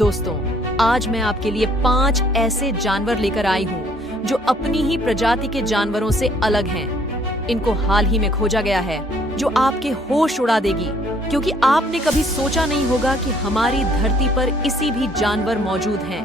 दोस्तों, आज मैं आपके लिए 5 ऐसे जानवर लेकर आई हूँ जो अपनी ही प्रजाति के जानवरों से अलग हैं। इनको हाल ही में खोजा गया है, जो आपके होश उड़ा देगी, क्योंकि आपने कभी सोचा नहीं होगा कि हमारी धरती पर इसी भी जानवर मौजूद हैं।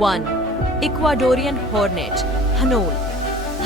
1. इक्वाडोरियन हॉर्नेट, हनोल।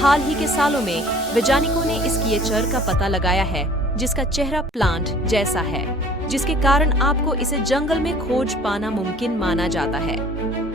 हाल ही के सालों में वैज्ञानिकों ने इस क्रिएचर का पता लगाया है, जिसका चेहरा प्लांट जैसा है, जिसके कारण आपको इसे जंगल में खोज पाना मुमकिन माना जाता है।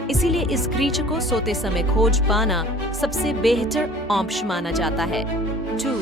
इसीलिए इस क्रीचर को सोते समय खोज पाना सबसे बेहतर ऑप्शन माना जाता है। 2.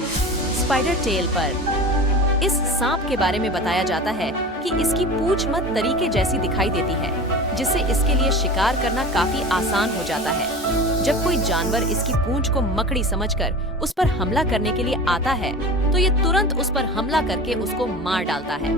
स्पाइडर टेल पर। इस सांप के बारे में बताया जाता है कि इसकी पूंछ मत तरीके जैसी दिखाई देती है, जिससे इसके लिए शिकार करना काफी आसान हो जाता है। जब कोई जानवर इसकी पूंछ को मकड़ी समझकर उस पर हमला करने के लिए आता है, तो ये तुरंत उस पर हमला करके उसको मार डालता है।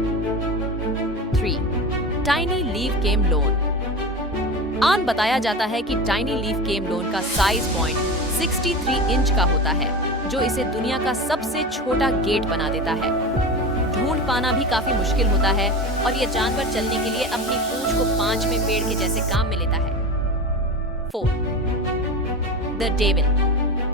3. Tiny leaf chameleon. आन बताया जाता है कि टाइनी लीफ कैमलोन का साइज पॉइंट 63 इंच का होता है, जो इसे दुनिया का सबसे छोटा गेट बना देता है। ढूंढ पाना भी काफी मुश्किल होता है और ये जानवर चलने के लिए अपनी पूंछ को 5 में पेड़ के जैसे काम में लेता है। 4. The devil.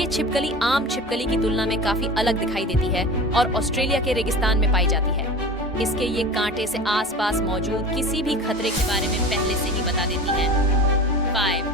ये छिपकली आम छिपकली की तुलना में काफी अलग दिखाई देती है और ऑस्ट्रेलिया के रेगिस्तान में पाई जाती है। इसके ये कांटे से आसपास मौजूद किसी भी खतरे के बारे में पहले से ही बता देती है। 5.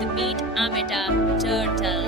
The matamata turtle.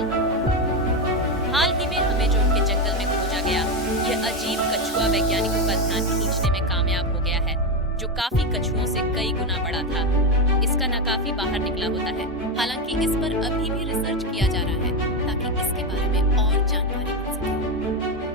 हाल ही में हमें जो उनके जंगल में खोजा गया, यह अजीब कछुआ वैज्ञानिकों का ध्यान खींचने में कामयाब हो गया है, जो काफी कछुओं से कई गुना बड़ा था। इसका नाकाफी बाहर निकला होता है। हालांकि इस पर अभी भी रिसर्च किया जा रहा है ताकि इसके बारे में और जानकारी मिल सके।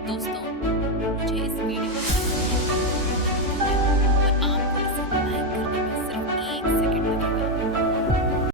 दोस्तों, मुझे इस वीडियो